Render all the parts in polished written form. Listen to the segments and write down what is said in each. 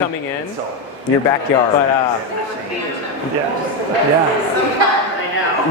coming in your backyard. But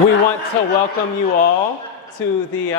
we want to welcome you all to the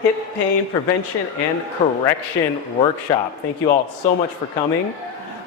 Hip Pain Prevention and Correction Workshop. Thank you all so much for coming.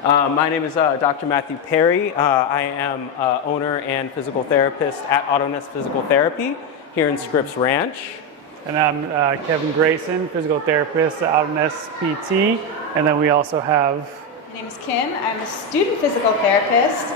My name is Dr. Matthew Perry. I am owner and physical therapist at Auto-Ness Physical Therapy here in Scripps Ranch. And I'm Kevin Grayson, physical therapist at Auto-Ness PT. And then we also have... My name is Kim. I'm a student physical therapist,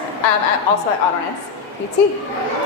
also at Auto-Ness PT.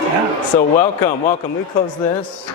Yeah. So welcome. Let me close this.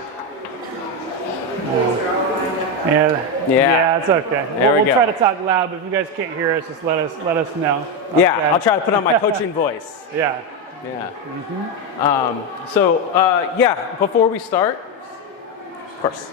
Yeah, it's okay. We'll try to talk loud, but if you guys can't hear us, just let us know. Yeah, okay. I'll try to put on my coaching voice. Yeah. Mm-hmm. Before we start, of course.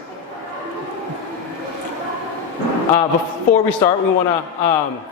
Before we start, we want to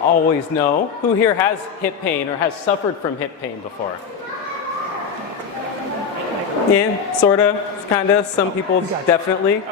always know who here has hip pain or has suffered from hip pain before. Yeah, sort of, kind of. Some people definitely.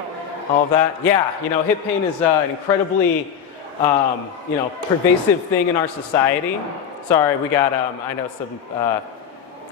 All of that. Yeah, hip pain is an incredibly, pervasive thing in our society. Sorry, we got, I know some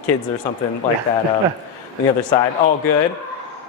kids or something like that on the other side. All good.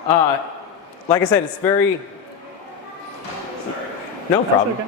Like I said, it's very, no problem. Okay.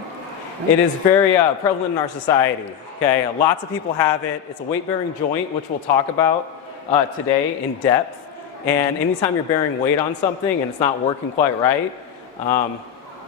It is very prevalent in our society. Okay, lots of people have it. It's a weight-bearing joint, which we'll talk about today in depth. And anytime you're bearing weight on something and it's not working quite right,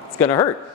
it's going to hurt.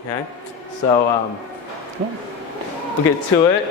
Okay, so we'll get to it.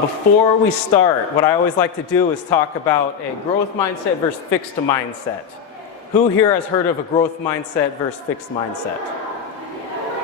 Before we start, what I always like to do is talk about a growth mindset versus fixed mindset. Who here has heard of a growth mindset versus fixed mindset?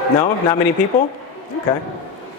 No? Not many people? Okay.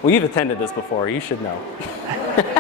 Well, you've attended this before. You should know.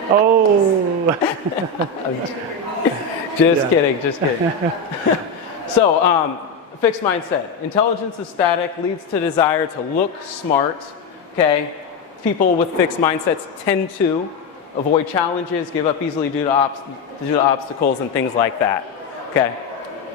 Oh. Just kidding. So, fixed mindset. Intelligence is static, leads to desire to look smart. Okay? People with fixed mindsets tend to avoid challenges, give up easily due to obstacles and things like that. Okay?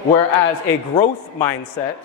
Whereas a growth mindset,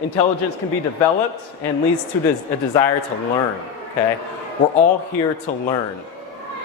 intelligence can be developed and leads to a desire to learn. Okay? We're all here to learn.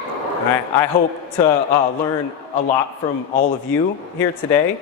All right? I hope to learn a lot from all of you here today,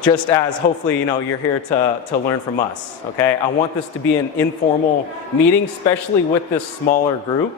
just as hopefully you're here to learn from us. Okay? I want this to be an informal meeting, especially with this smaller group.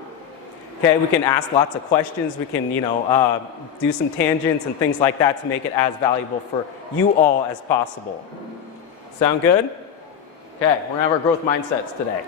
Okay? We can ask lots of questions. We can do some tangents and things like that to make it as valuable for you all as possible. Sound good? Okay, we're gonna have our growth mindsets today.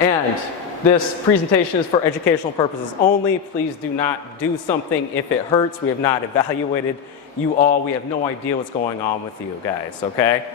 And this presentation is for educational purposes only. Please do not do something if it hurts. We have not evaluated you all. We have no idea what's going on with you guys, okay?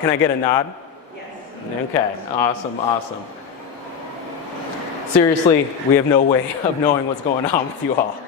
Can I get a nod? Yes. Okay, awesome. Seriously, we have no way of knowing what's going on with you all,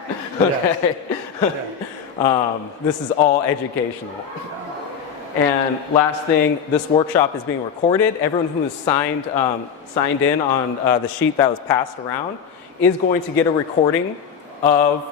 okay? Yeah. This is all educational. And last thing, this workshop is being recorded. Everyone who is signed in on the sheet that was passed around is going to get a recording of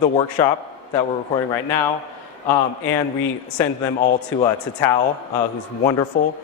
the workshop that we're recording right now. And we send them all to Tal, who's wonderful,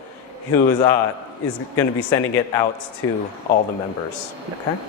who is going to be sending it out to all the members. Okay?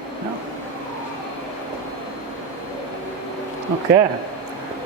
Okay.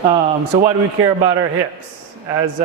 So why do we care about our hips? As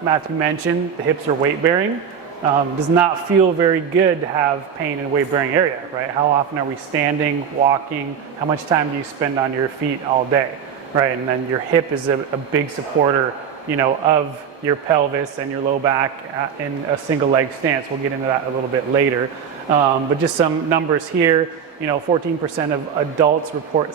Matthew mentioned, the hips are weight-bearing. Does not feel very good to have pain in a weight-bearing area, right? How often are we standing, walking? How much time do you spend on your feet all day, right? And then your hip is a big supporter, of your pelvis and your low back in a single leg stance. We'll get into that a little bit later. But just some numbers here. 14% of adults report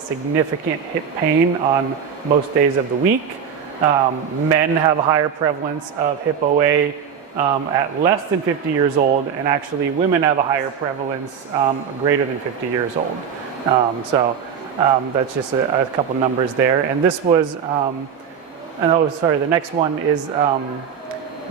significant hip pain on most days of the week. Men have a higher prevalence of hip OA at less than 50 years old, and actually women have a higher prevalence greater than 50 years old. That's just a couple numbers there. And this was, the next one is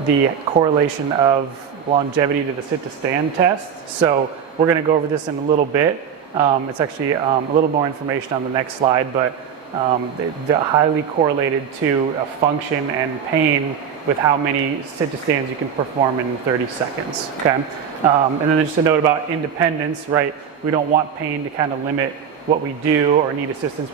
the correlation of longevity to the sit-to-stand test. So we're going to go over this in a little bit. It's actually a little more information on the next slide, but they're highly correlated to function and pain with how many sit to stands you can perform in 30 seconds, okay? And then just a note about independence, right? We don't want pain to kind of limit what we do or need assistance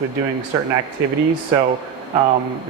with doing certain activities. So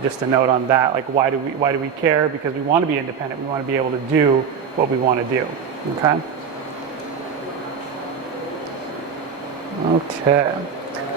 just a note on that, like why do we care? Because we want to be independent. We want to be able to do what we want to do, okay? Okay.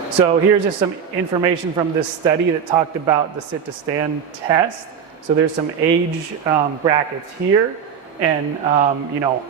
So here's just some information from this study that talked about the sit to stand test. So there's some age brackets here, and you know,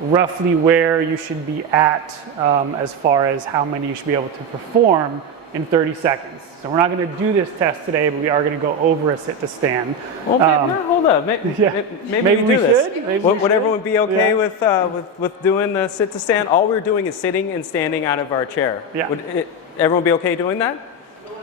roughly where you should be at as far as how many you should be able to perform in 30 seconds. So we're not going to do this test today, but we are going to go over a sit to stand. Well, no, hold up. Maybe we do this. Would everyone be okay with doing the sit to stand? All we're doing is sitting and standing out of our chair. Yeah. Would everyone be okay doing that?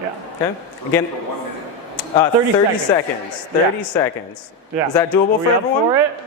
Yeah. Okay. Again, 30 seconds. 30 seconds. Yeah. Is that doable for everyone? For it?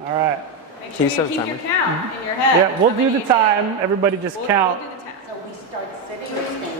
All right. Make sure you keep your count in your head. Yeah, we'll do the time. Everybody just count. We'll do the time. So we start sitting or standing?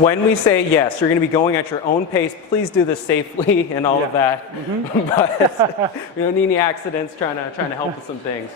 When we say yes, you're going to be going at your own pace. Please do this safely and all of that. But we don't need any accidents trying to help with some things.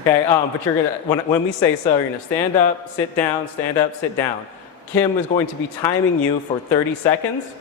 Okay, but you're gonna when we say so, you're going to stand up, sit down, stand up, sit down. Kim is going to be timing you for 30 seconds.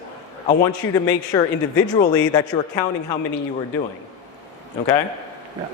I want you to make sure individually that you're counting how many you are doing. Okay? Yeah.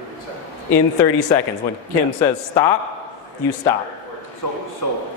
In 30 seconds. When Kim says stop, you stop. So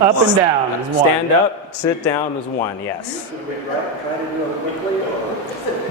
Up and down is one. Stand up, sit down is one, yes. try to do it quickly or?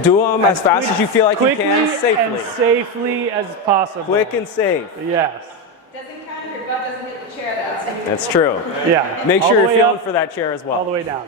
Do them as fast as you feel like you can, Quickly safely. and safely as possible. Quick and safe. Yes. Doesn't count if your butt doesn't hit the chair though. So you That's true. Yeah. Make All sure the you're way feeling up, for that chair as all the well. way down.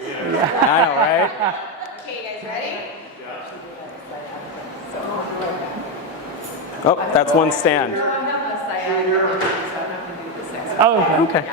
I know, right? Okay, you guys ready? Oh, that's one stand. Oh, Okay.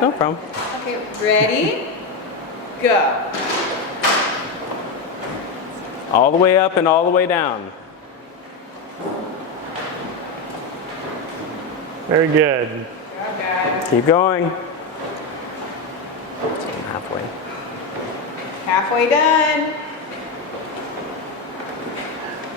No problem. Okay, ready? Go. All the way up and all the way down. very good. Keep going. Halfway. Halfway done.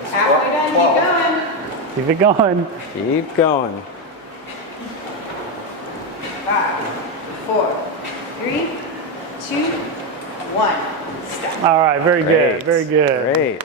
Halfway done, keep going. Keep it going. Keep going. 5, 4, 3, 2, 1. Stop. All right, very good, Great. very good. Great.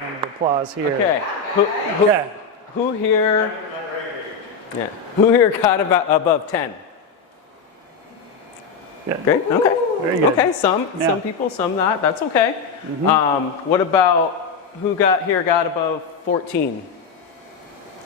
Round of applause here. Okay. Okay. Who here? Yeah. Who here got above 10? Yeah. Great. Okay. Very good. Okay. Some people, some not. That's okay. What about who got above 14?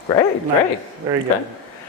Great. Nice. Great. Very good. Okay.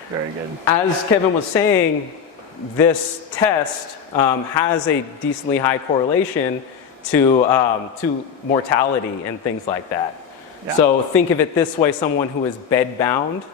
Very good. As Kevin was saying, this test has a decently high correlation to mortality and things like that. Yeah. So think of it this way: someone who is bed-bound,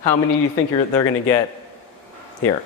how many do you think they're going to get here?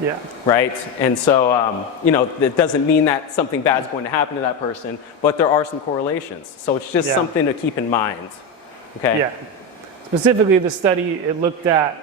Yeah. Right? And so, it doesn't mean that something bad is going to happen to that person, but there are some correlations. So it's just something to keep in mind. Okay? Yeah. Specifically, the study, it looked at,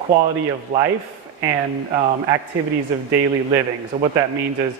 quality of life and activities of daily living. So what that means is,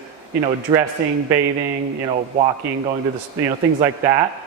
dressing, bathing, walking, going to the, things like that.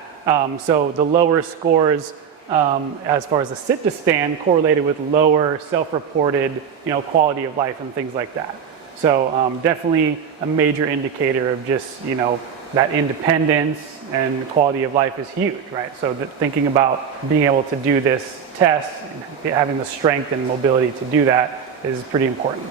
So the lower scores, as far as the sit to stand, correlated with lower self-reported, quality of life and things like that. So definitely a major indicator of just, that independence and quality of life is huge, right? So thinking about being able to do this test and having the strength and mobility to do that is pretty important.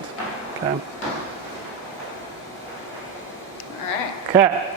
Okay. All right. Okay.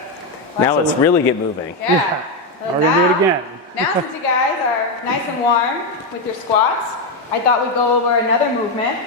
Now let's really get moving. Yeah. So We're gonna do it again. Now, since you guys are nice and warm with your squats, I thought we'd go over another movement.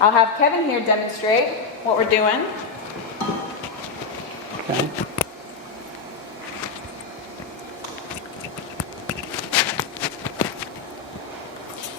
I'll have Kevin here demonstrate what we're doing. Okay.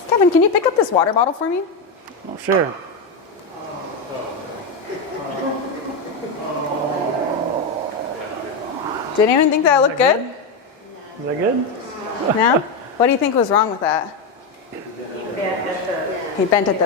Kevin, can you pick up this water bottle for me? Oh, sure. Did anyone think that looked good? Is that good? No? What do you think was wrong with that? He bent at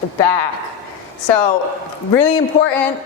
the back. So really important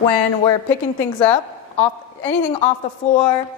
when we're picking things up off anything off the floor,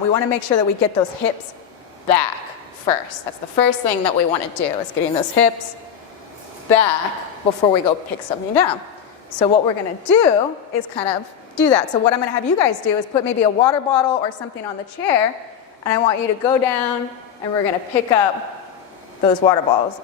we want to make sure that we get those hips back first. That's the first thing that we want to do, is getting those hips back before we go pick something down. So what we're going to do is kind of do that. So what I'm going to have you guys do is put maybe a water bottle or something on the chair, and I want you to go down and we're going to pick up those water bottles.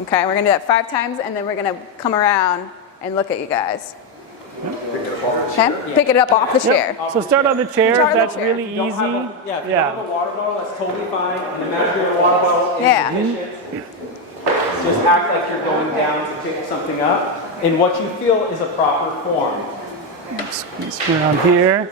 Okay, we're going to do that 5 times, and then we're going to come around and look at you guys. Okay, pick it up off the chair. So start on the chair. Start on the That's chair. really easy. If you don't have a water bottle, that's totally fine. And imagine your water bottle Yeah. is dishes. Just act like you're going down to pick something up, and what you feel is a proper form. Squeeze around here.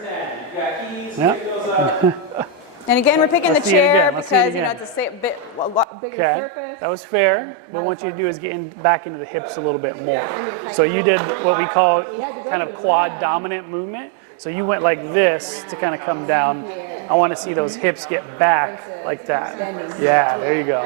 You got keys, Yep. pick those up. And again, we're picking Let's the see it chair again. Let's see it because, you know, again. it's a lot bigger Okay, surface. that was fair. What I want you to do is get back into the hips a little bit more. So you did what we call kind of quad dominant movement. So you went like this to kind of come down. I want to see those hips get back like that. Yeah, there you go.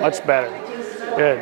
Much better. Good.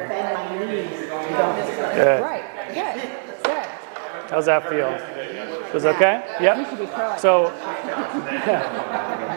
Good. Right, good, good. How's that feel? Was okay? Yep. So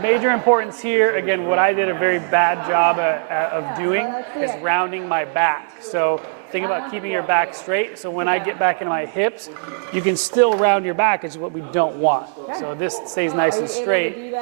major importance here, again, what I did a very bad job of doing is rounding my back. So think about keeping your back straight. So when I get back into my hips, you can still round your back, is what we don't want. So this stays nice and straight.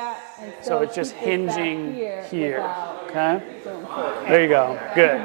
So it's just hinging here. Okay? There you go. Good.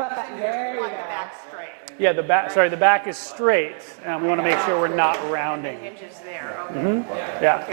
Yeah, the back is straight, and we want to make sure we're not rounding. Hinges there, okay. Yeah.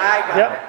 I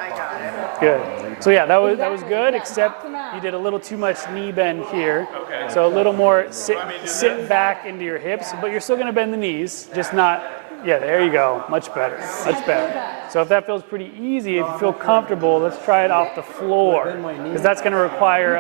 got it. Good. So yeah, that was good, except you did a little too much knee bend here. So a little more sit back into your hips, but you're still going to bend the knees, just not. Yeah, there you go. Much better. Much better. So if that feels pretty easy, if you feel comfortable, let's try it off the floor, because that's going to require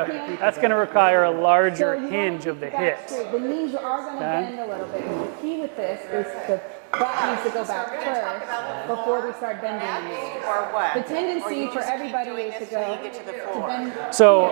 a larger hinge of the hips. The knees are going to bend a little bit. The key with this is the butt needs to go back first before we start bending the knees. Or what? The tendency for everybody is to go you get to the floor. bend, So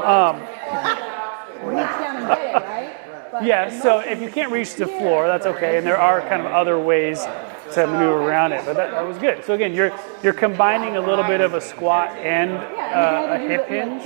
reach down and get it, right? But yeah, so if you can't reach the floor, that's okay, and there are kind of other ways to maneuver around it, but that was good. So again, you're combining a little bit of a squat and a hip hinge,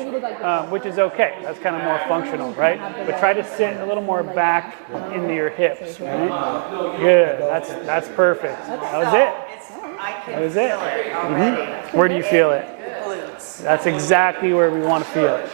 which is okay. That's kind of more functional, right? But try to sit a little more back into your hips, right? Good. That's perfect. That was it. That was it. Where do you feel it? Glutes. That's exactly where we want to feel it.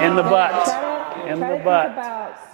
In the butt. In the butt.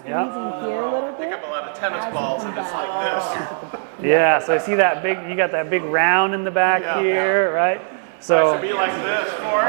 Squeezing here a little bit. A lot of tennis balls and it's like this. Yeah, so I see that you got that big round in the back here, right? So Be like this for.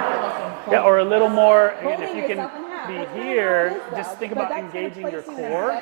yeah, or a little more, again, if you can be here, just think about engaging your core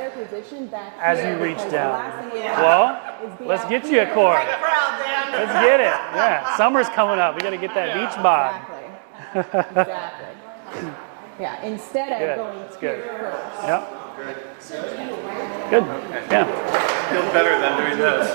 as you reach down. Well, let's get you a core. Let's get it. Yeah, summer's coming up. We got to get that beach bod. Exactly. Yeah, instead of Good. going That's good. here first. Yep. Good. Yeah. Feels better than doing this.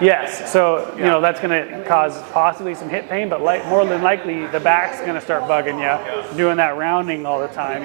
Yes. So that's going to cause possibly some hip pain, but more than likely the back's going to start bugging you, doing that rounding all the time.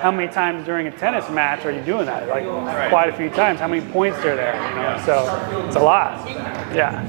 How many times during a tennis match are you doing that? Like quite a few times. How many points are there? So it's a lot. Yeah.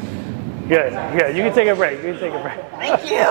Good. Good. You can take a break. You can take a break. Thank you.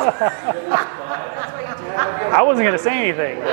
I wasn't going to say anything. But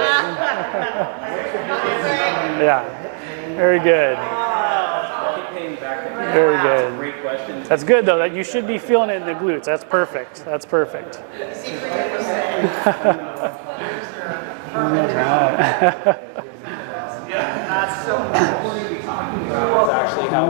yeah. Very good. Very good. Great question. That's good though. That you should be feeling it in the glutes. That's perfect. That's perfect. All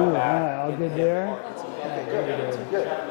right. All good there.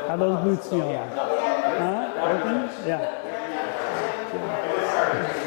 How those glutes feeling? Huh? Open? Yeah.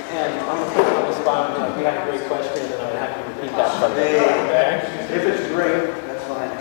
And I'm going to put you on the spot. We had a great question, and I'm going to have you repeat that from me. Okay? If it's great, that's fine.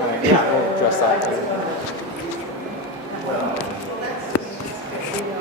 All right, yeah, we'll address that too.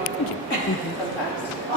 Thank you.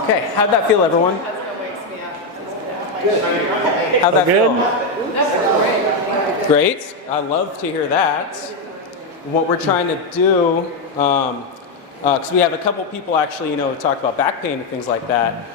Okay, how'd that feel, everyone? How'd that feel? Great. I love to hear that. What we're trying to do, because we have a couple people actually, talk about back pain and things like that.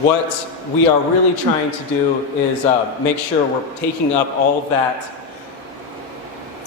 What we are really trying to do is make sure we're taking up all that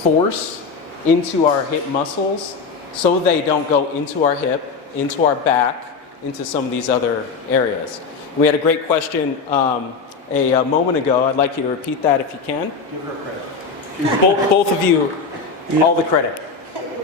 force into our hip muscles so they don't go into our hip, into our back, into some of these other areas. We had a great question a moment ago. I'd like you to repeat that if you can. Give her credit. Both of you, all the credit.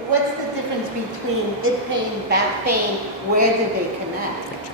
What's the difference between hip pain, back pain? Where do they connect?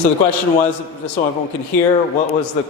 So the question was, so everyone can hear, what was the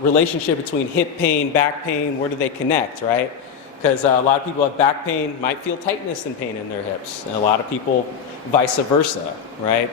relationship between hip pain, back pain, where do they connect, right? Because a lot of people have back pain, might feel tightness and pain in their hips, and a lot of people vice versa, right?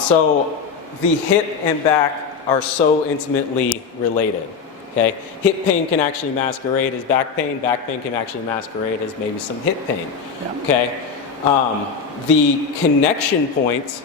So the hip and back are so intimately related, okay? Hip pain can actually masquerade as back pain can actually masquerade as maybe some hip pain, okay? The connection point,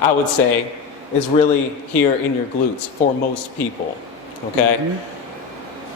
I would say, is really here in your glutes for most people, okay?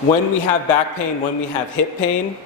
When we have back pain, when we have hip pain,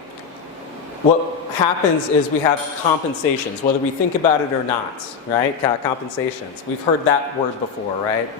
what happens is we have compensations, whether we think about it or not, right? Compensations. We've heard that word before, right?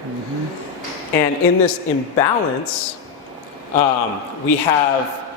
And in this imbalance, we have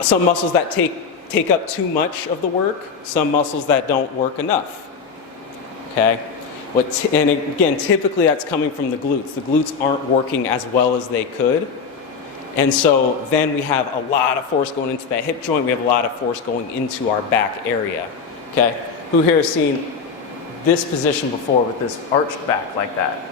some muscles that take up too much of the work, some muscles that don't work enough, okay? And again, typically that's coming from the glutes. The glutes aren't working as well as they could. And so then we have a lot of force going into that hip joint. We have a lot of force going into our back area, okay? Who here has seen this position before with this arched back like that?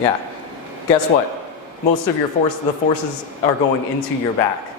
Yeah. Guess what? Most of your the forces are going into your back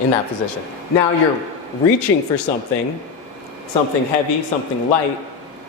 in that position. Now you're reaching for something heavy, something light,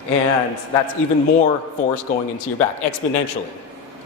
and that's even more force going into your back, exponentially,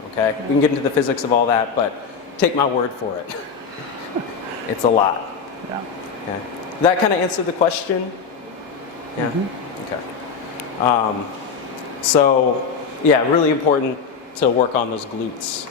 okay? We can get into the physics of all that, but take my word for it. It's a lot. Yeah. Okay. Did that kind of answer the question? Yeah? Okay. So, yeah, really important to work on those glutes.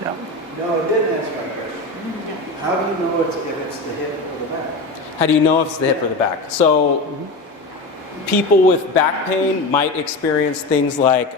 Yeah. No, it didn't answer my question. How do you know if it's the hip or the back? How do you know if it's the hip or the back? So, people with back pain might experience things like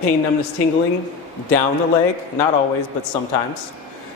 pain, numbness, tingling down the leg. Not always, but sometimes.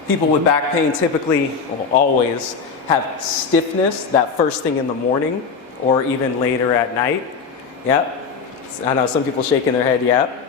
People with back pain typically, well, always, have stiffness that first thing in the morning or even later at night. Yep. I know some people shaking their head, yep.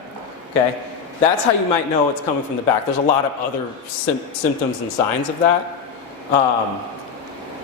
Okay. That's how you might know it's coming from the back. There's a lot of other symptoms and signs of that.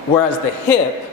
Whereas the hip,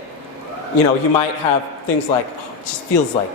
you might have things like, oh, it just feels like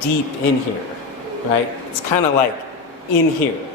deep in here, right? It's kind of like in here,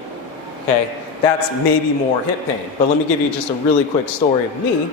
okay? That's maybe more hip pain. But let me give you just a really quick story of me.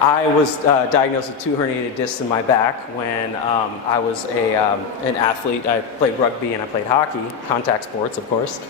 I was diagnosed with 2 herniated discs in my back when I was an athlete. I played rugby and I played hockey, contact sports, of course.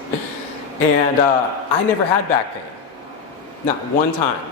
And I never had back pain, not one time.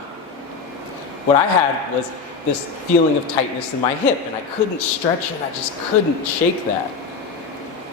What I had was this feeling of tightness in my hip, and I couldn't stretch it. I just couldn't shake that.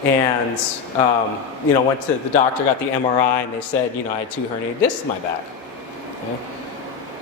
And went to the doctor, got the MRI, and they said, I had 2 herniated discs in my back. Okay?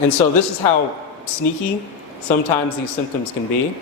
And so this is how sneaky sometimes these symptoms can be,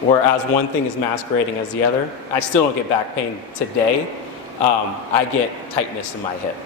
whereas one thing is masquerading as the other. I still don't get back pain today. I get tightness in my hip.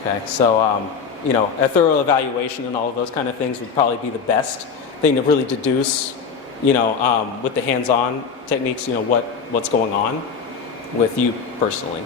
Okay, so a thorough evaluation and all of those kind of things would probably be the best thing to really deduce, with the hands-on techniques, what's going on with you personally.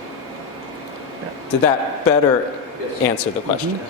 Did that better answer the question?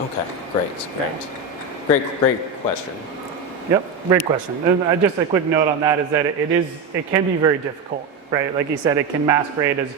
Okay, great. Great question. Yep, great question. And just a quick note on that is that it can be very difficult, right? Like you said, it can masquerade as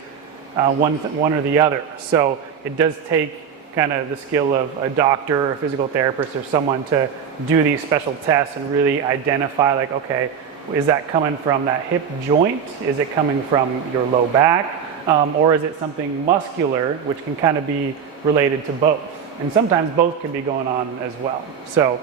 one or the other. So it does take kind of the skill of a doctor or a physical therapist or someone to do these special tests and really identify, like, okay, is that coming from that hip joint? Is it coming from your low back? Or is it something muscular, which can kind of be related to both? And sometimes both can be going on as well. So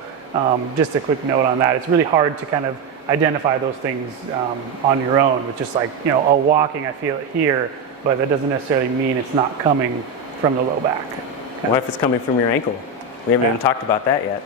just a quick note on that. It's really hard to kind of identify those things on your own with just like, walking, I feel it here, but that doesn't necessarily mean it's not coming from the low back. Okay. What if it's coming from your ankle? We haven't even talked about that yet.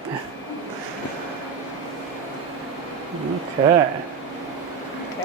Okay.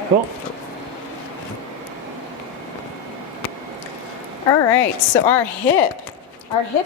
Cool. All right, so our hip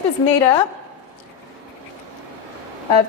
is made up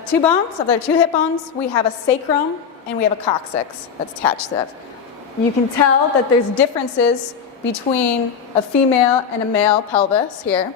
Two bones, so there are two hip bones. We have a sacrum and we have a coccyx that's attached to it. You can tell that there's differences between a female and a male pelvis here.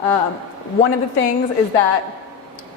One of the things is that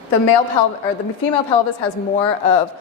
the female pelvis has more of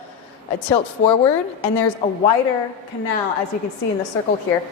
a tilt forward, and there's a wider canal, as you can see in the circle here.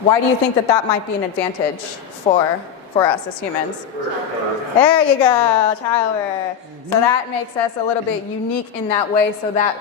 Why do you think that that might be an advantage for us as humans? There you go, childbirth. So that makes us a little bit unique in that way, so that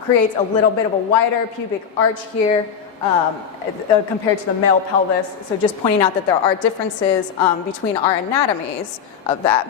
creates a little bit of a wider pubic arch here compared to the male pelvis. So just pointing out that there are differences between our anatomies of that.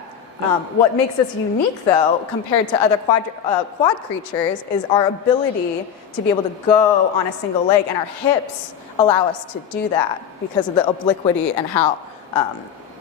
What makes us unique, though, compared to other quad creatures, is our ability to be able to go on a single leg, and our hips allow us to do that because of the obliquity and how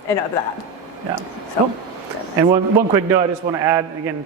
and of that. Yeah. So, and one quick note I just want to add, again,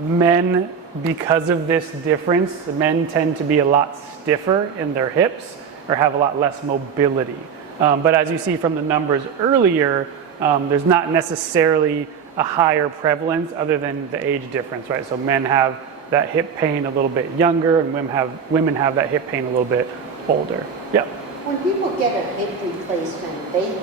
men, because of this difference, men tend to be a lot stiffer in their hips or have a lot less mobility. But as you see from the numbers earlier, there's not necessarily a higher prevalence other than the age difference, right? So men have that hip pain a little bit younger, and women have that hip pain a little bit older. Yeah. When people get a hip replacement, they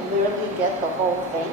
literally get the whole thing?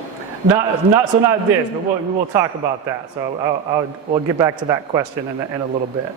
Not this, but we'll talk about that. So we'll get back to that question in a little bit.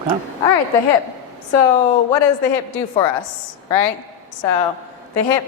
Okay. All right, the hip. So what does the hip do for us, right? So the hip,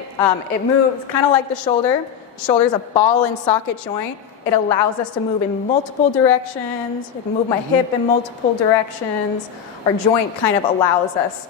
it moves kind of like the shoulder. Shoulder is a ball and socket joint. It allows us to move in multiple directions. I can move my hip in multiple directions. Our joint kind of allows us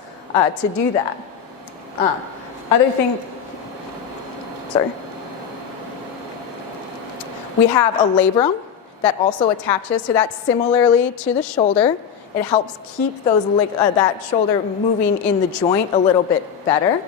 to do that. Other thing, we have a labrum that also attaches to that similarly to the shoulder. It helps keep those that shoulder moving in the joint a little bit better.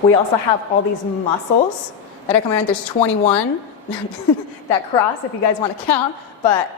We also have all these muscles that are coming out. There's 21 that cross, if you guys want to count, but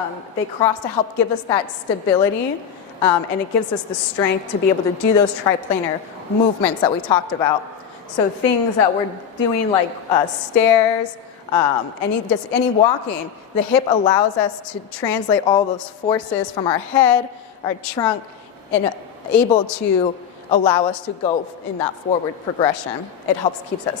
they cross to help give us that stability, and it gives us the strength to be able to do those triplanar movements that we talked about. So things that we're doing like stairs, any walking, the hip allows us to translate all those forces from our head, our trunk, and able to allow us to go in that forward progression. It helps keeps us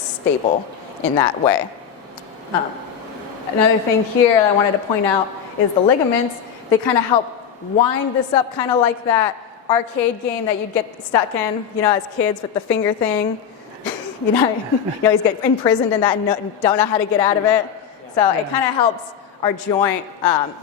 stable in that way. Another thing here that I wanted to point out is the ligaments. They kind of help wind this up, kind of like that arcade game that you'd get stuck in, as kids with the finger thing. you always get imprisoned in that and don't know how to get out of it. So it kind of helps our joint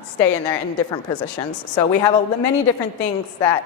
stay in there in different positions. So we have many different things that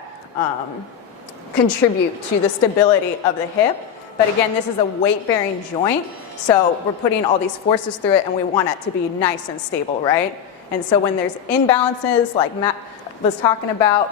contribute to the stability of the hip. But again, this is a weight-bearing joint, so we're putting all these forces through it, and we want it to be nice and stable, right? And so when there's imbalances, like Matt was talking about,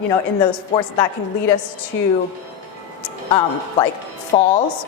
in those forces, that can lead us to like falls,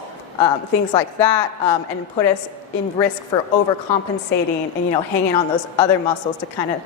things like that, and put us in risk for overcompensating and hanging on those other muscles to kind of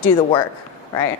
do the work, right?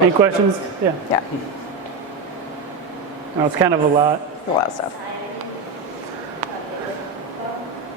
Any questions? Yeah. Yeah, No, it's kind of a lot. a lot of stuff.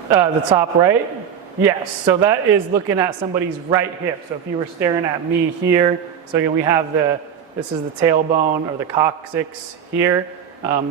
The top right? Yes. So that is looking at somebody's right hip. So if you were staring at me here, so again, we have this is the tailbone or the coccyx here.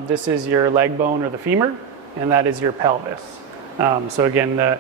This is your leg bone or the femur, and that is your pelvis. So again, the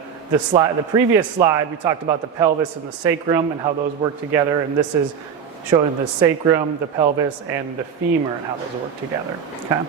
previous slide, we talked about the pelvis and the sacrum and how those work together, and this is showing the sacrum, the pelvis, and the femur and how those work together. Okay.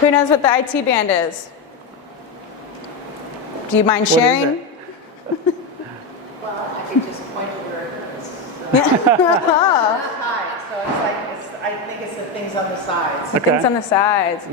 Who knows what the IT band is? Do you mind sharing? Well, I could just point to where it hurts. High, so I think it's the things on the sides. Okay. Things on the sides.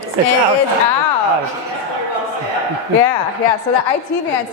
It's It's out. Yeah. So the IT band.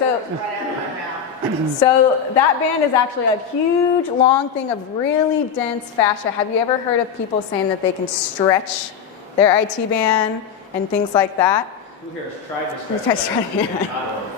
So that band is actually a huge, long thing of really dense fascia. Have you ever heard of people saying that they can stretch their IT band and things like that? Who here has tried to Who's stretch tried to stretch it?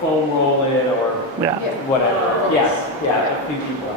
foam roll it or Yeah. whatever. Yeah, a few people.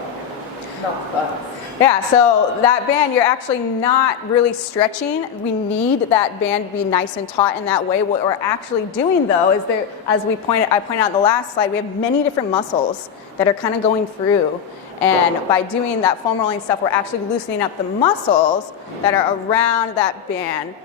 Yeah, so that band, you're actually not really stretching. We need that band to be nice and taut in that way. What we're actually doing though is there, as I pointed out in the last slide, we have many different muscles that are kind of going through. And by doing that foam rolling stuff, we're actually loosening up the muscles that are around that band.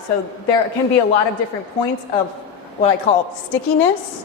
So there can be a lot of different points of what I call stickiness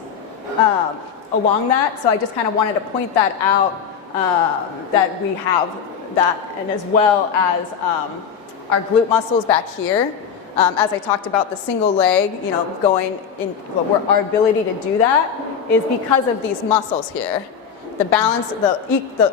along that. So I just kind of wanted to point that out, that we have that, and as well as our glute muscles back here. As I talked about the single leg, going in, our ability to do that is because of these muscles here. The balance, the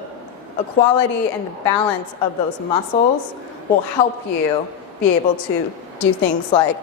equality and the balance of those muscles will help you be able to do things like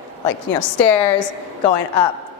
stairs, going up,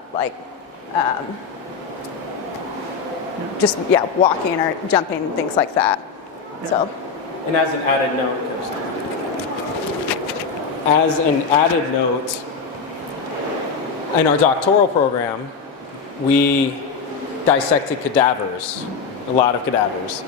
walking or jumping, things like that. Yeah. So. And as an added note, in our doctoral program, we dissected cadavers, a lot of cadavers.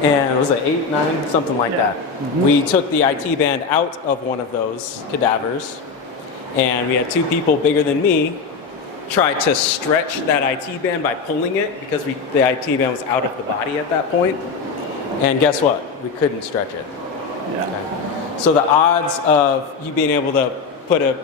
And was it 8, 9, something like that. Mm-hmm. We took the IT band out of one of those cadavers, and we had 2 people bigger than me try to stretch that IT band by pulling it, because the IT band was out of the body at that point. And guess what? We couldn't stretch it. Yeah. Okay. So the odds of you being able to put a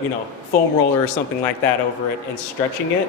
foam roller or something like that over it and stretching it,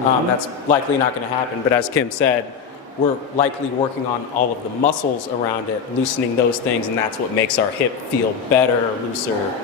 that's likely not going to happen. But as Kim said, we're likely working on all of the muscles around it, loosening those things, and that's what makes our hip feel better, looser,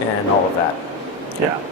and all of that. Yeah,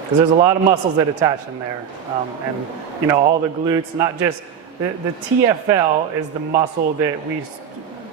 because there's a lot of muscles that attach in there, and all the glutes, not just the TFL is the muscle that we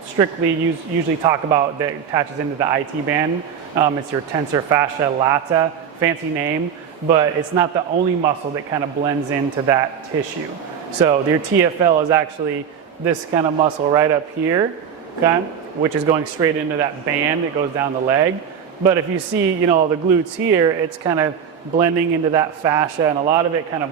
strictly usually talk about that attaches into the IT band. It's your tensor fascia lata, fancy name, but it's not the only muscle that kind of blends into that tissue. So your TFL is actually this kind of muscle right up here, okay, which is going straight into that band that goes down the leg. But if you see, the glutes here, it's kind of blending into that fascia, and a lot of it kind of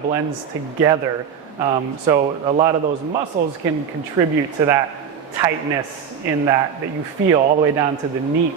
blends together. So a lot of those muscles can contribute to that tightness in that you feel all the way down to the knee.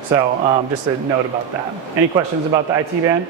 So just a note about that. Any questions about the IT band?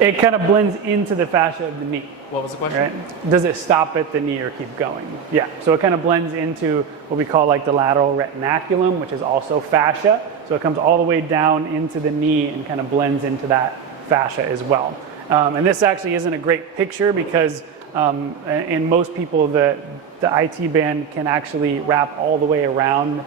It kind of blends into the fascia of the knee. What was the question? Right? Does it stop at the knee or keep going? Yeah, so it kind of blends into what we call the lateral retinaculum, which is also fascia. So it comes all the way down into the knee and kind of blends into that fascia as well. And this actually isn't a great picture because in most people, the IT band can actually wrap all the way around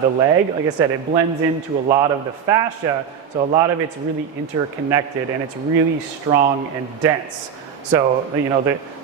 the leg. Like I said, it blends into a lot of the fascia, so a lot of it's really interconnected and it's really strong and dense. So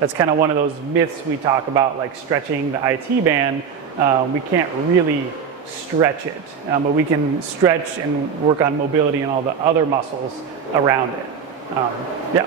that's kind of one of those myths we talk about, like stretching the IT band. We can't really stretch it, but we can stretch and work on mobility and all the other muscles around it. Yeah.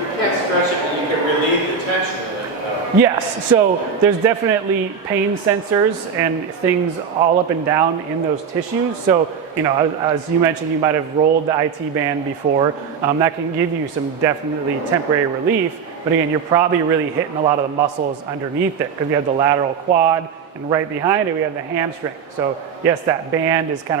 You can't stretch it, but you can relieve the tension in it. Yes, so there's definitely pain sensors and things all up and down in those tissues. So, as you mentioned, you might have rolled the IT band before. That can give you some definitely temporary relief. But again, you're probably really hitting a lot of the muscles underneath it because we have the lateral quad, and right behind it we have the hamstring. So yes, that band is kind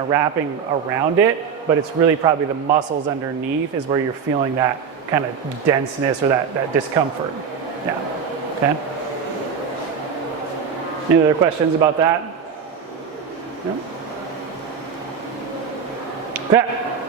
of wrapping around it, but it's really probably the muscles underneath is where you're feeling that kind of denseness or that discomfort. Yeah. Okay. Any other questions about that? No? Okay.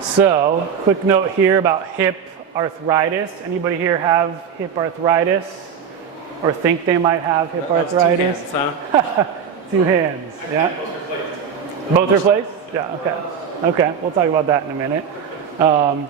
So, quick note here about hip arthritis. Anybody here have hip arthritis? Or think they might have hip arthritis? 2 hands, huh? 2 hands, yeah? Both replaced? Yeah, okay. Okay, we'll talk about that in a minute.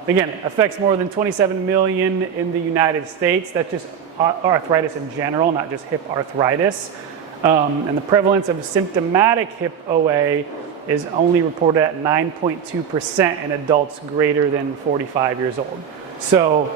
Again, affects more than 27 million in the United States. That's just arthritis in general, not just hip arthritis. And the prevalence of symptomatic hip OA is only reported at 9.2% in adults greater than 45 years old. So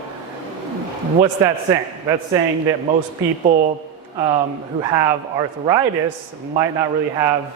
what's that saying? That's saying that most people who have arthritis might not really have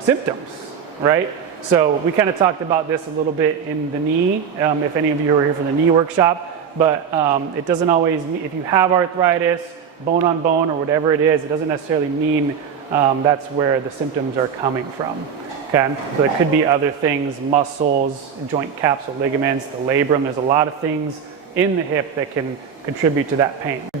symptoms, right? So we kind of talked about this a little bit in the knee, if any of you are here for the knee workshop, but it doesn't always, if you have arthritis, bone on bone or whatever it is, it doesn't necessarily mean that's where the symptoms are coming from. Okay, so it could be other things, muscles, joint capsule ligaments, the labrum. There's a lot of things in the hip that can contribute to that pain. It could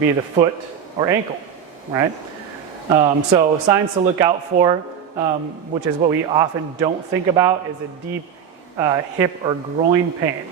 be the foot or ankle, right? So signs to look out for, which is what we often don't think about, is a deep hip or groin pain,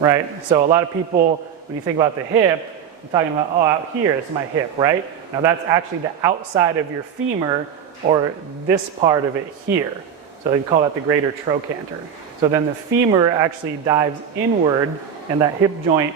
right? So a lot of people, when you think about the hip, you're talking about, oh, out here, this is my hip, right? Now that's actually the outside of your femur, or this part of it here. So they call that the greater trochanter. So then the femur actually dives inward, and that hip joint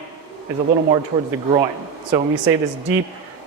is a little more towards the groin. So when we say this deep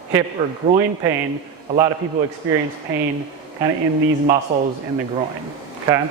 hip or groin pain, a lot of people experience pain kind of in these muscles in the groin, okay?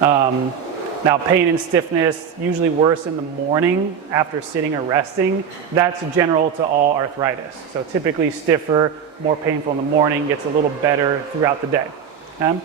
Now pain and stiffness, usually worse in the morning after sitting or resting. That's general to all arthritis. So typically stiffer, more painful in the morning, gets a little better throughout the day. Okay?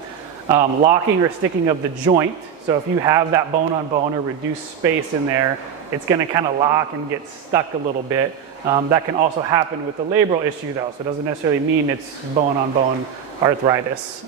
Locking or sticking of the joint. So if you have that bone on bone or reduced space in there, it's gonna kind of lock and get stuck a little bit. That can also happen with the labral issue though, so it doesn't necessarily mean it's bone on bone arthritis.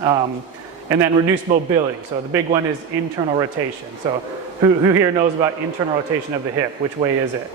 And then reduced mobility. So the big one is internal rotation. So who here knows about internal rotation of the hip? Which way is it?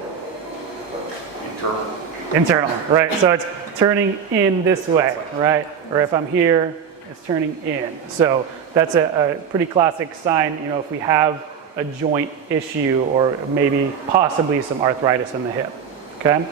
Internal. Internal, right? So it's turning in this way, right? Or if I'm here, it's turning in. So that's a pretty classic sign, you know, if we have a joint issue or maybe possibly some arthritis in the hip, okay?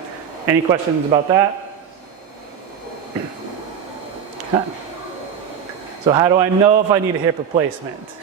Any questions about that? Okay. So how do I know if I need a hip replacement?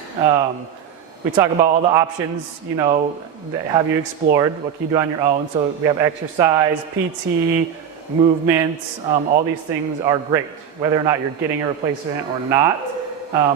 We talk about all the options, you know, that have you explored? What can you do on your own? So we have exercise, PT, movement, all these things are great, whether or not you're getting a replacement or not.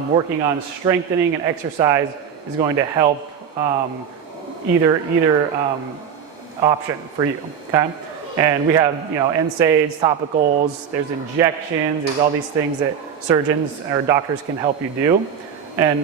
Working on strengthening and exercise is going to help either option for you, okay? And we have, you know, NSAIDs, topicals, there's injections, there's all these things that surgeons or doctors can help you do. And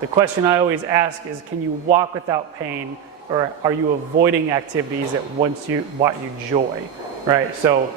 the question I always ask is, can you walk without pain, or are you avoiding activities that brought you joy, right? So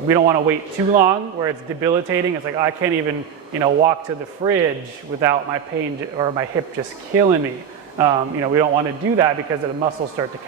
we don't want to wait too long where it's debilitating. It's like, oh, I can't even, you know, walk to the fridge without my pain or my hip just killing me. You know, we don't want to do that because the muscles start to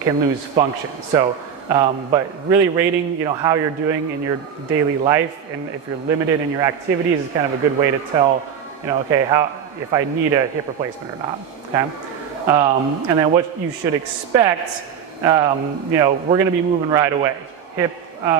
can lose function. So, but really rating, you know, how you're doing in your daily life, and if you're limited in your activities, is kind of a good way to tell, you know, okay, if I need a hip replacement or not, okay? And then what you should expect, you know, we're gonna be moving right away. Hip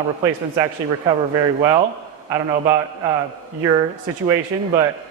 replacements actually recover very well. I don't know about your situation, but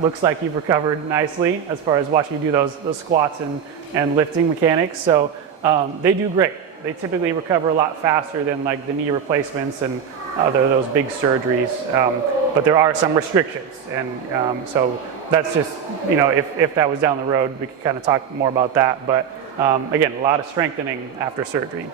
looks like you've recovered nicely as far as watching you do those squats and lifting mechanics. So they do great. They typically recover a lot faster than like the knee replacements and those big surgeries. But there are some restrictions, and so that's just, you know, if that was down the road, we could kind of talk more about that. But again, a lot of strengthening after surgery.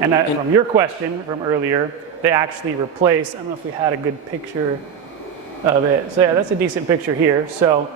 And from your question from earlier, they actually replace, I don't know if we had a good picture of it. So yeah, that's a decent picture here. So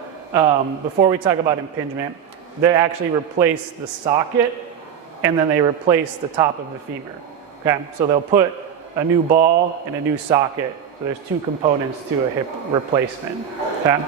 before we talk about impingement, they actually replace the socket, and then they replace the top of the femur, okay? So they'll put a new ball and a new socket. So there's two components to a hip replacement, okay?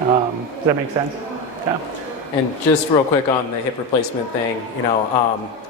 Does that make sense? Okay. And just real quick on the hip replacement thing, you know,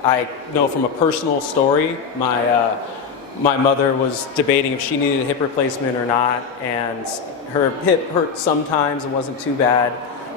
I know from a personal story, my mother was debating if she needed a hip replacement or not, and her hip hurt sometimes and wasn't too bad,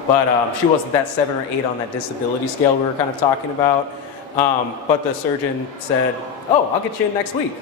but she wasn't that 7 or 8 on that disability scale we were kind of talking about. But the surgeon said, "Oh, I'll get you in next week."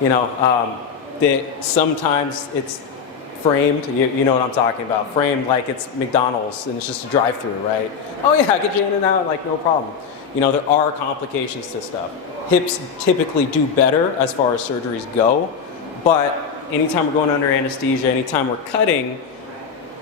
You know, that sometimes it's framed, you know what I'm talking about, framed like it's McDonald's and it's just a drive-through, right? Oh yeah, I'll get you in and out, like no problem. You know, there are complications to stuff. Hips typically do better as far as surgeries go, but anytime we're going under anesthesia, anytime we're cutting,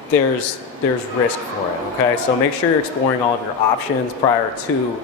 there's risk for it, okay? So make sure you're exploring all of your options prior to,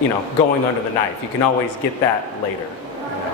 you know, going under the knife. You can always get that later.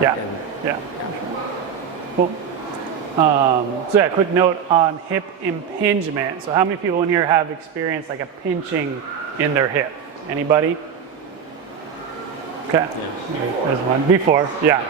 Yeah. Cool. So yeah, quick note on hip impingement. So how many people in here have experienced like a pinching in their hip? Anybody? Okay. Yeah. There's one. Before, yeah.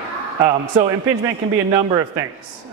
So impingement can be a number of things.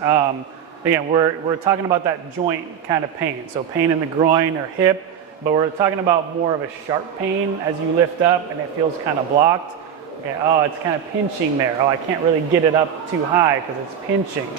Again, we're talking about that joint kind of pain. So pain in the groin or hip, but we're talking about more of a sharp pain as you lift up and it feels kind of blocked. Okay, oh, it's kind of pinching there. Oh, I can't really get it up too high because it's pinching.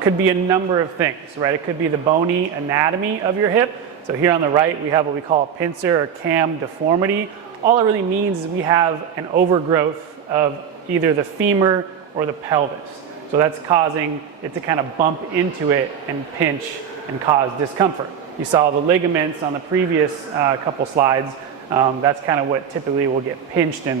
Could be a number of things, right? It could be the bony anatomy of your hip. So here on the right, we have what we call a pincer or cam deformity. All it really means is we have an overgrowth of either the femur or the pelvis. So that's causing it to kind of bump into it and pinch and cause discomfort. You saw the ligaments on the previous couple slides. That's kind of what typically will get pinched in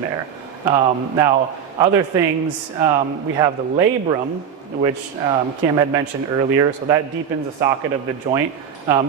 there. Now, other things, we have the labrum, which Kim had mentioned earlier. So that deepens the socket of the joint.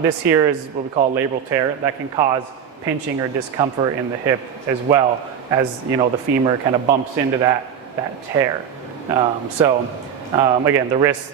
This here is what we call labral tear. That can cause pinching or discomfort in the hip as well as, you know, the femur kind of bumps into that tear. Again, the risk,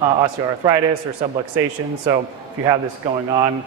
osteoarthritis or subluxation. So if you have this going on,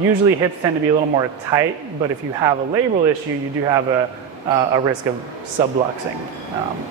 usually hips tend to be a little more tight, but if you have a labral issue, you do have a risk of subluxing.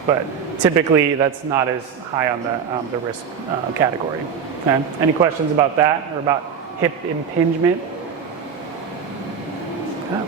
But typically that's not as high on the risk category. Okay. Any questions about that or about hip impingement? Okay.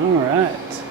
All right.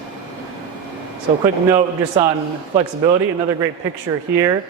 So a quick note just on flexibility, another great picture here.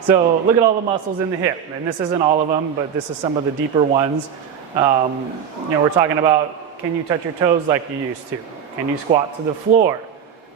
So look at all the muscles in the hip, and this isn't all of them, but this is some of the deeper ones. We're talking about, can you touch your toes like you used to? Can you squat to the floor?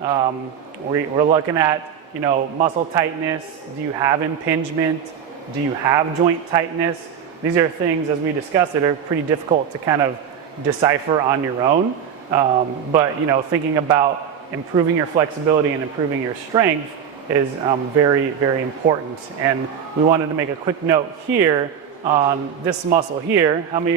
We're looking at, muscle tightness. Do you have impingement? Do you have joint tightness? These are things, as we discussed, that are pretty difficult to kind of decipher on your own. But thinking about improving your flexibility and improving your strength is very, very important. And we wanted to make a quick note here on this muscle here. How many of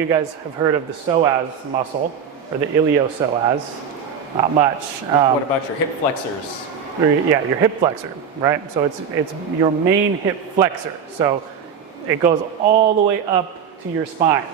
you guys have heard of the psoas muscle or the iliopsoas? Not much. What about your hip flexors? Yeah, your hip flexor, right? So it's your main hip flexor. So it goes all the way up to your spine.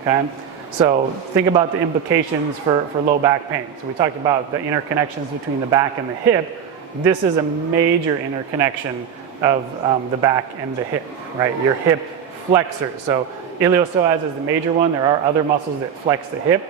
Okay. So think about the implications for low back pain. So we talked about the interconnections between the back and the hip. This is a major interconnection of the back and the hip, right? Your hip flexor. So iliopsoas is the major one. There are other muscles that flex the hip,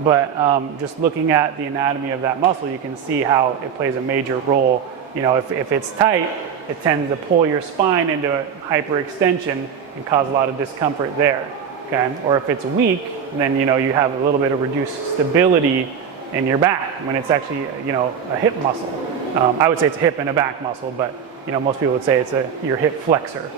but just looking at the anatomy of that muscle, you can see how it plays a major role. If it's tight, it tends to pull your spine into a hyperextension and cause a lot of discomfort there. Okay? Or if it's weak, then you have a little bit of reduced stability in your back when it's actually a hip muscle. I would say it's a hip and a back muscle, but most people would say it's your hip flexor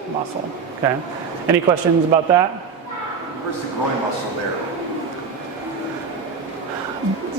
muscle. Okay. Any questions about that? Where's the groin muscle there?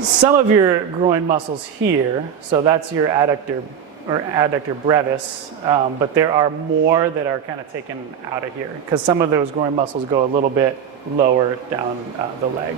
Some of your groin muscles here, so that's your adductor or adductor brevis, but there are more that are kind of taken out of here because some of those groin muscles go a little bit lower down the leg.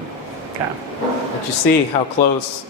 Okay. But you see how close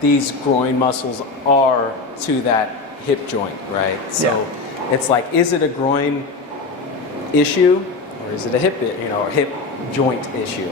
these groin muscles are to that hip joint, right? So it's like, is it a groin issue or is it a hip, a hip joint issue,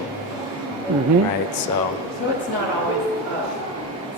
right? So it's not always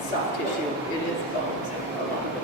soft tissue, it is bones a lot of the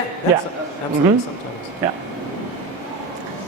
time. absolutely sometimes. Yeah.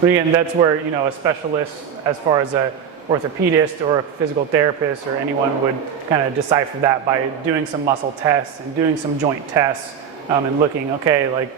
But again, that's where, a specialist, as far as a orthopedist or a physical therapist or anyone would kind of decipher that by doing some muscle tests and doing some joint tests and looking, okay, like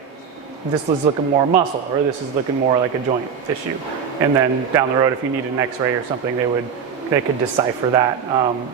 this is looking more muscle or this is looking more like a joint tissue. And then down the road, if you need an x-ray or something, they could decipher that,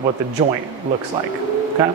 what the joint looks like, okay?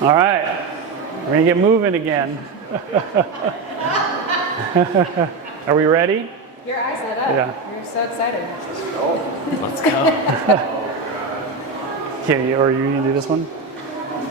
All right, we're gonna get moving again. Are we ready? Your eyes lit up. Yeah. You're so excited. Let's go. Or you can do this one?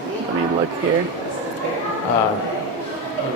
Let me look here.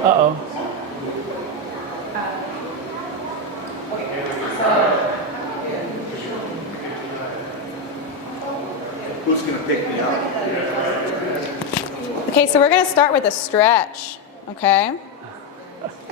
Uh-oh. Who's going to pick me up? Okay, so we're going to start with a stretch, okay?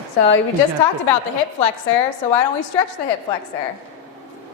So we just talked about the hip flexor, so why don't we stretch the hip flexor?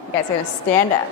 You guys are going to stand up.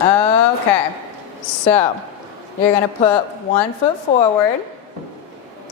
Okay, so you're gonna put 1 foot forward,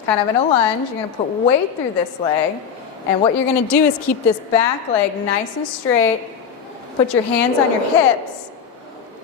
kind of in a lunge. You're gonna put weight through this leg, and what you're gonna do is keep this back leg nice and straight. Put your hands on your hips,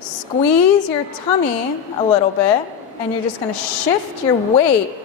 squeeze your tummy a little bit, and you're just gonna shift your weight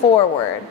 forward.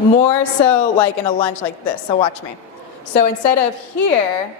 More so like in a lunge like this, so watch me. So instead of here,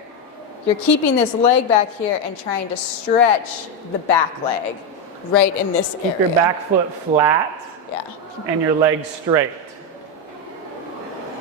you're keeping this leg back here and trying to stretch the back leg right in this area. Keep your back foot flat Yeah. and your legs straight.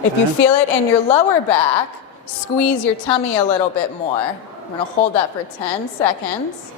If you feel it in your lower back, squeeze your tummy a little bit more. I'm gonna hold that for 10 seconds,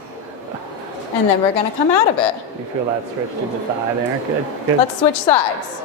and then we're gonna come out of it. You feel that stretch through the thigh there? Good, good. Let's switch sides.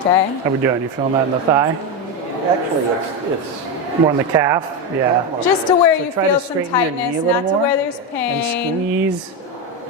Okay. How we doing? You feeling that in the thigh? Actually, it's More in the calf? Yeah. Just to where So you try feel to some straighten your knee tightness, a little not to more where there's and pain. squeeze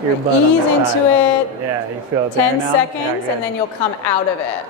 your butt on Ease the into thigh. it. Yeah, you feel it there 10 now? seconds, Yeah, and then you'll come out of it.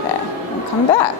Okay, and come back.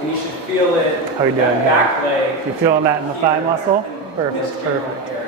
And you should feel it. How you doing? that back leg. You feeling that in the thigh muscle? Perfect, perfect. Good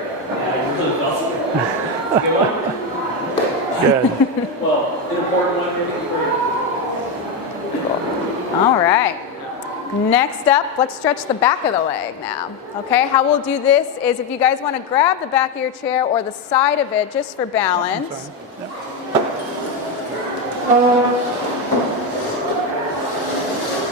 one. Good. Well, an important one. All right. Next up, let's stretch the back of the leg now. Okay, how we'll do this is if you guys want to grab the back of your chair or the side of it just for balance.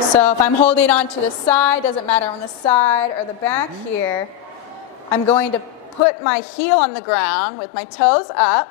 So if I'm holding on to the side, doesn't matter on the side or the back here, I'm going to put my heel on the ground with my toes up,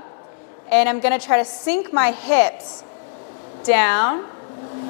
and I'm going to try to sink my hips down,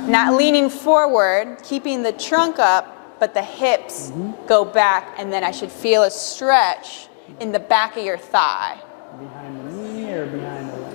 not leaning forward, keeping the trunk up, but the hips go back, and then I should feel a stretch in the back of your thigh. Behind the knee or behind the leg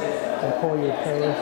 here? And pull your toes.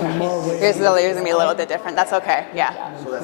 Some more weight. Yours is going to be a little bit different. That's okay. Yeah. Feel that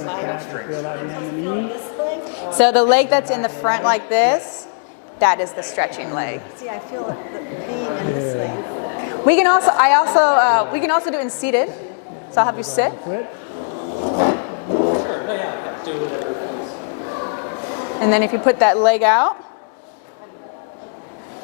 behind the knee. So the leg that's in the front like this, that is the stretching leg. See, I feel the pain in this leg. We can also do it in seated. So I'll have you sit. Quit. And then if you put that leg out,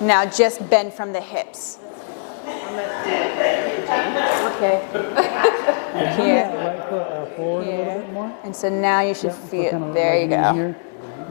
now just bend from the hips. Okay. Here. Right foot forward a little Here. bit more. And so now you should feel, there you go.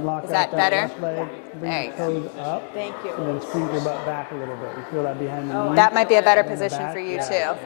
Lock Is out that better? left leg, bring There your you go. toes up. Thank you. And then swing your butt back a little bit. You feel that behind the knee? That might be a better in the position back? for you Yeah, too. there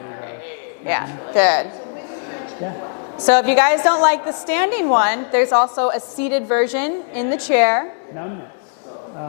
Yeah, good. you go. Yeah. So if you guys don't like the standing one, there's also a seated version in the chair. Numbness.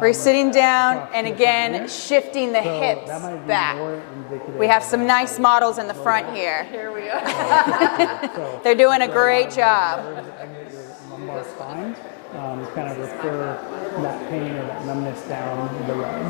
We're sitting down and again shifting the So hips that might be back. more indicative We have of some nice models in the front here. Here we are. So They're doing a great job. where to exit your lumbar spine, kind of refer that pain or that numbness down the leg.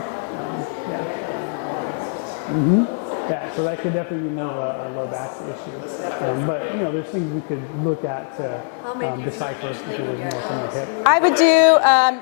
Yeah, so that could definitely be more of a low back issue. But there's things we could look at to decipher if it was more from the hip. I would do,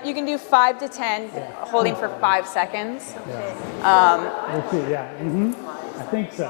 you can do 5 to 10, holding for 5 seconds. We'll see. Yeah. I think so.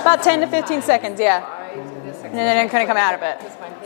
About 10 to 15 seconds, yeah. And then you're going to come out of it.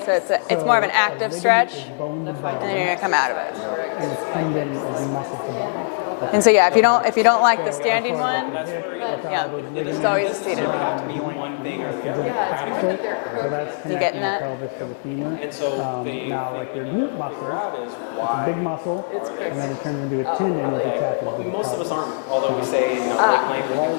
So it's more of an active stretch, and then you're going to come out of it. And it's tendon as a muscle to bone. And so yeah, if you don't like the standing one, yeah, there's always a seated one. have to be one thing or the other. Capsule, so that's You getting connecting the that? pelvis to the femur. And so Now, like your glute muscle, is it's a why big muscle, and then it turns into a tendon which attaches to the most of us pelvis. aren't, although we say, leg length and things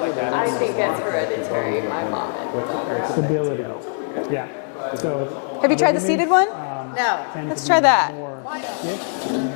like that. I think it's hereditary. My mom. Stability. Yeah. So Have you tried the seated one? No. tend Let's to try be that. more stiff,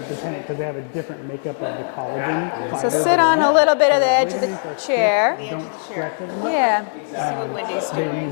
depending because they have a different makeup of the collagen. So fibers. sit on a little bit of the edge of the chair. Don't stretch as much. Yeah.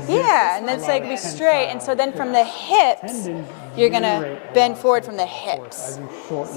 Yeah, and then it's like be straight. And so then from the hips, Tendons you're gonna generate bend forward from the as hips. you shorten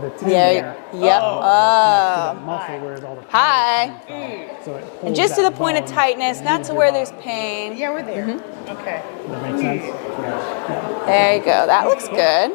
the tendon. Yeah. Yep. Oh. That muscle where all the power Hi. comes from. So it And holds just to that the point of bone tightness, and not moves to your where body. there's pain. Yeah, we're there. Okay. Does that make sense? Yeah. There you go. That looks good.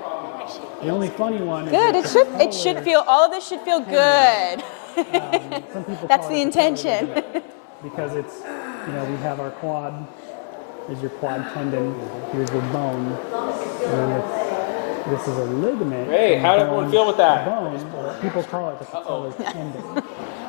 The only funny one is Good. that It should feel. All of this should feel good. some people That's call the it intention. patella because it's, we have our quad. Here's your quad tendon. Here's your bone. And then this is a ligament. Great. How'd everyone feel with that? Bone. People call it the patellar tendon.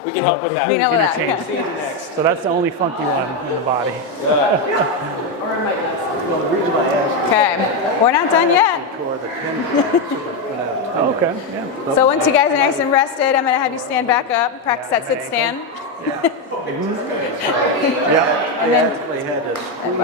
We can help with that. We know that. Interchange. Okay. So that's the only funky one in the body. Well, the reason I asked Okay. We're not done yet. is toward the tendon. Okay. Yeah. So once you guys are nice and rested, I'm going to have you stand back up. Practice that sit stand. Yeah. I actually had to squeeze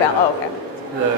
Oh, okay. the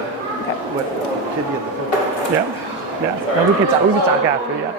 what tibia of the foot. Yeah. Yeah. No, we can talk. We can talk after. Yeah.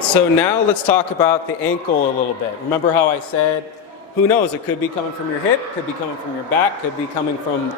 So now let's talk about the ankle a little bit. Remember how I said, who knows? It could be coming from your hip, could be coming from your back, could be coming from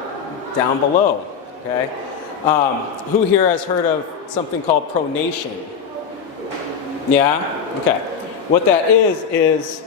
down below. Okay. Who here has heard of something called pronation? Yeah? Okay. What that is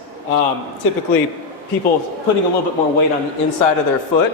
typically people putting a little bit more weight on the inside of their foot,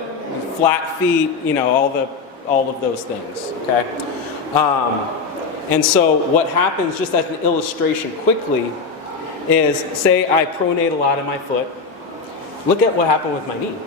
flat feet, all of those things. Okay. And so what happens, just as an illustration quickly, is say I pronate a lot in my foot. Look at what happened with my knee.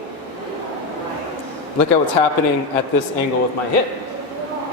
Look at what's happening at this angle with my hip.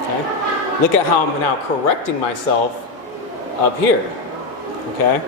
Okay? Look at how I'm now correcting myself up here. Okay?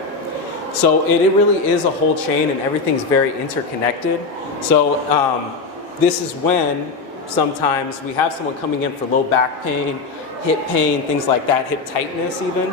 So it really is a whole chain and everything's very interconnected. So this is when sometimes we have someone coming in for low back pain, hip pain, things like that, hip tightness even.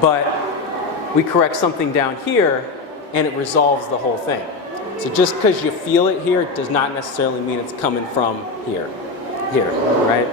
But we correct something down here and it resolves the whole thing. So just because you feel it here does not necessarily mean it's coming from here, right?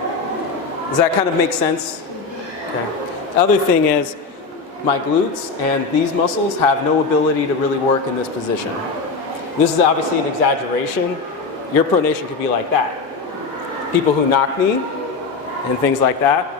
Does that kind of make sense? Okay. The other thing is my glutes and these muscles have no ability to really work in this position. This is obviously an exaggeration. Your pronation could be like that. People who knock knee and things like that,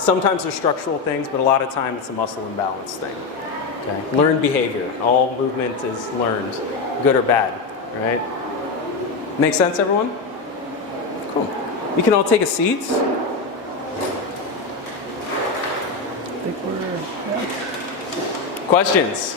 sometimes they're structural things, but a lot of time it's a muscle imbalance thing. Okay. Learned behavior. All movement is learned, good or bad, right? Make sense, everyone? Cool. You can all take a seat. Questions?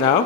No?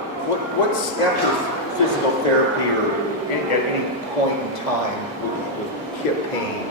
What's after physical therapy or at any point in time with hip pain,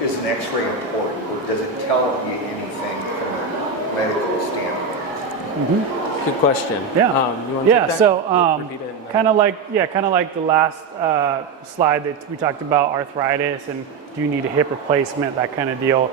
is an x-ray important or does it tell you anything from a medical standpoint? Good question. Yeah. You want to take that? So Repeat it and then- kind of like the last slide that we talked about arthritis and do you need a hip replacement, that kind of deal.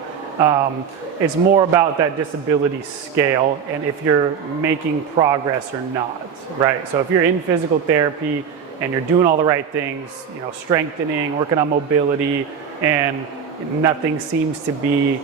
It's more about that disability scale and if you're making progress or not, right? So if you're in physical therapy and you're doing all the right things, strengthening, working on mobility, and nothing seems to be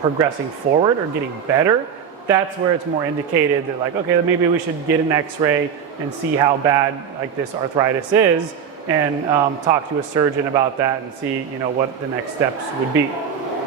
progressing forward or getting better, that's where it's more indicated that like, okay, maybe we should get an x-ray and see how bad like this arthritis is and talk to a surgeon about that and see, what the next steps would be,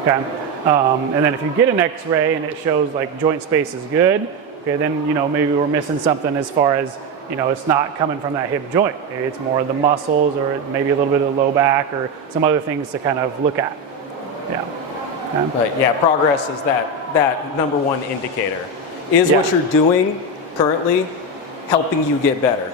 okay? And then if you get an x-ray and it shows like joint space is good, okay, then, maybe we're missing something as far as, it's not coming from that hip joint. Maybe it's more of the muscles or maybe a little bit of the low back or some other things to kind of look at, yeah. Okay. But yeah, progress is that number one indicator. Is Yeah. what you're doing currently helping you get better?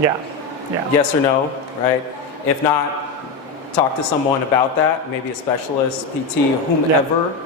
Yeah. Yes or no, right? If not, talk to someone about that, maybe a specialist, PT, whomever,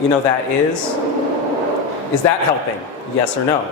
that is. Is that helping? Yes or no?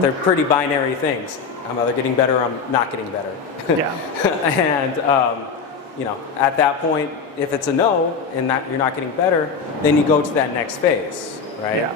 They're pretty binary things. I'm either getting better or I'm not getting better. Yeah. And, at that point, if it's a no and you're not getting better, then you go to that next phase, right? Yeah.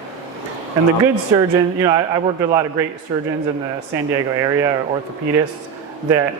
And the good surgeon, I worked with a lot of great surgeons in the San Diego area, or orthopedists, that,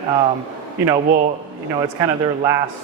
it's kind of their last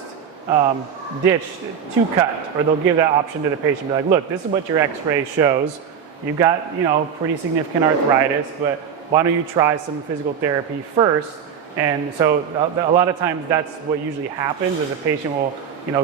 ditch to cut, or they'll give that option to the patient, be like, look, this is what your x-ray shows. You've got, pretty significant arthritis, but why don't you try some physical therapy first? And so a lot of times that's what usually happens is a patient will,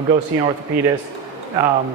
go see an orthopedist,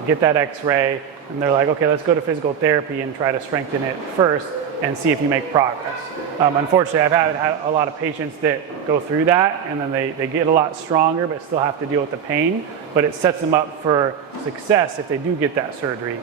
get that x-ray, and they're like, okay, let's go to physical therapy and try to strengthen it first. and see if you make progress. Unfortunately, I've had a lot of patients that go through that and then they get a lot stronger but still have to deal with the pain, but it sets them up for success if they do get that surgery,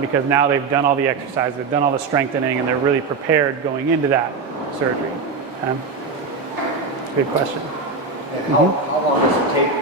because now they've done all the exercise, they've done all the strengthening, and they're really prepared going into that surgery. That's a good question. And how long does it take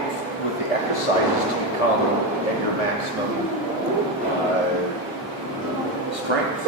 with the exercises to become at your maximum strength?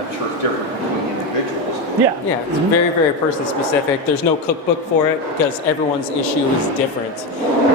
I'm sure it's different between individuals. Yeah. Yeah, it's very, very person specific. There's no cookbook for it because everyone's issue is different.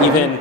Even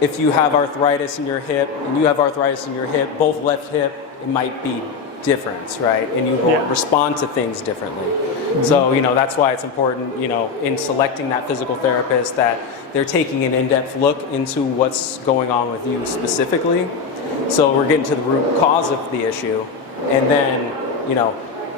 if you have arthritis in your hip and you have arthritis in your hip, both left hip, it might be different, right? And you will respond to things differently. So, that's why it's important, in selecting that physical therapist, that they're taking an in-depth look into what's going on with you specifically. So we're getting to the root cause of the issue. And then,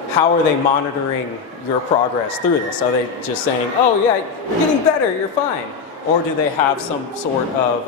how are they monitoring your progress through this? Are they just saying, oh yeah, you're getting better, you're fine? Or do they have some sort of,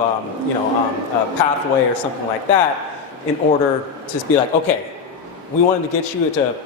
pathway or something like that in order to just be like, okay, we wanted to get you to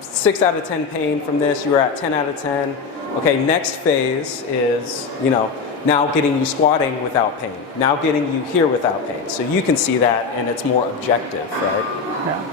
6 out of 10 pain from this, you were at 10 out of 10. Okay, next phase is, now getting you squatting without pain. Now getting you here without pain. So you can see that and it's more objective, right? Yeah.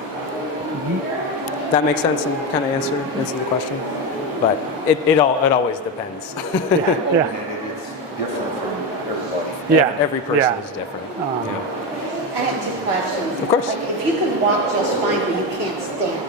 That makes sense and kind of answer the question? But it always depends. Yeah. And it's different from everybody. Yeah. Every person Yeah. is different. I have two questions. Of course. Like, if you can walk just fine, but you can't stand,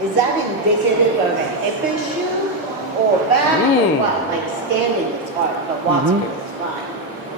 is that indicative of a hip issue or back or what? Like, standing is hard, but walking is fine.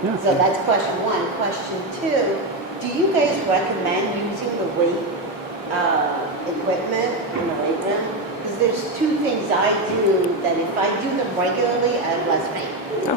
Yeah. So that's question one. Question two, do you guys recommend using the weight equipment in the weight room? Because there's two things I do that if I do them regularly, I have less pain.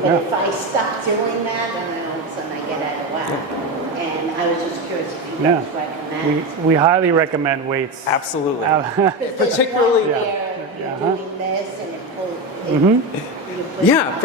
But if I stop doing that, then all of a sudden I get out of whack. And I was just curious if you guys recommend. We highly recommend weights. Absolutely. There's particularly- one where you're doing this and it pulls, Yeah,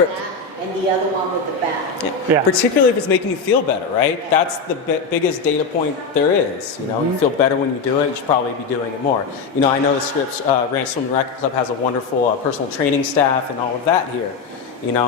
and the other one with the back. Yeah. Particularly if it's making you feel better, right? That's the biggest data point there is. You feel better when you do it. You should probably be doing it more. I know the Scripps Ranch Swimming Racket Club has a wonderful personal training staff and all of that here.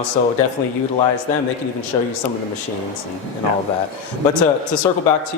So definitely utilize them. They can even show you some of the machines and all of that. But to circle back to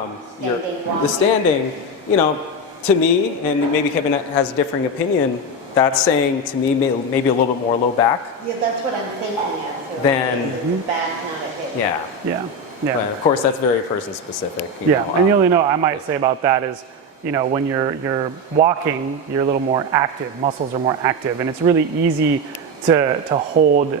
the standing, to me, and maybe Kevin has a differing opinion, that's saying to me maybe a little bit more low back. Yeah, that's what I'm thinking of. So Then, back, not a hip. yeah. Yeah. But of course, that's very person specific. And the only note I might say about that is, when you're walking, you're a little more active. Muscles are more active, and it's really easy to hold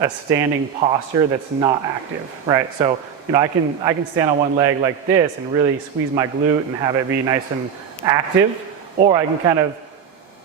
a standing posture that's not active, right? So, I can stand on one leg like this and really squeeze my glute and have it be nice and active, or I can kind of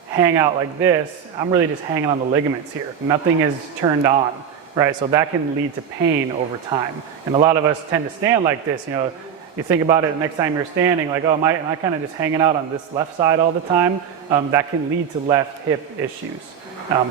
hang out like this. I'm really just hanging on the ligaments here. Nothing is turned on, right? So that can lead to pain over time. And a lot of us tend to stand like this. You think about it, next time you're standing, like, oh, am I kind of just hanging out on this left side all the time? That can lead to left hip issues.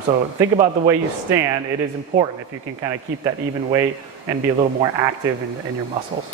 So think about the way you stand. It is important if you can kind of keep that even weight and be a little more active in your muscles.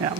Yeah.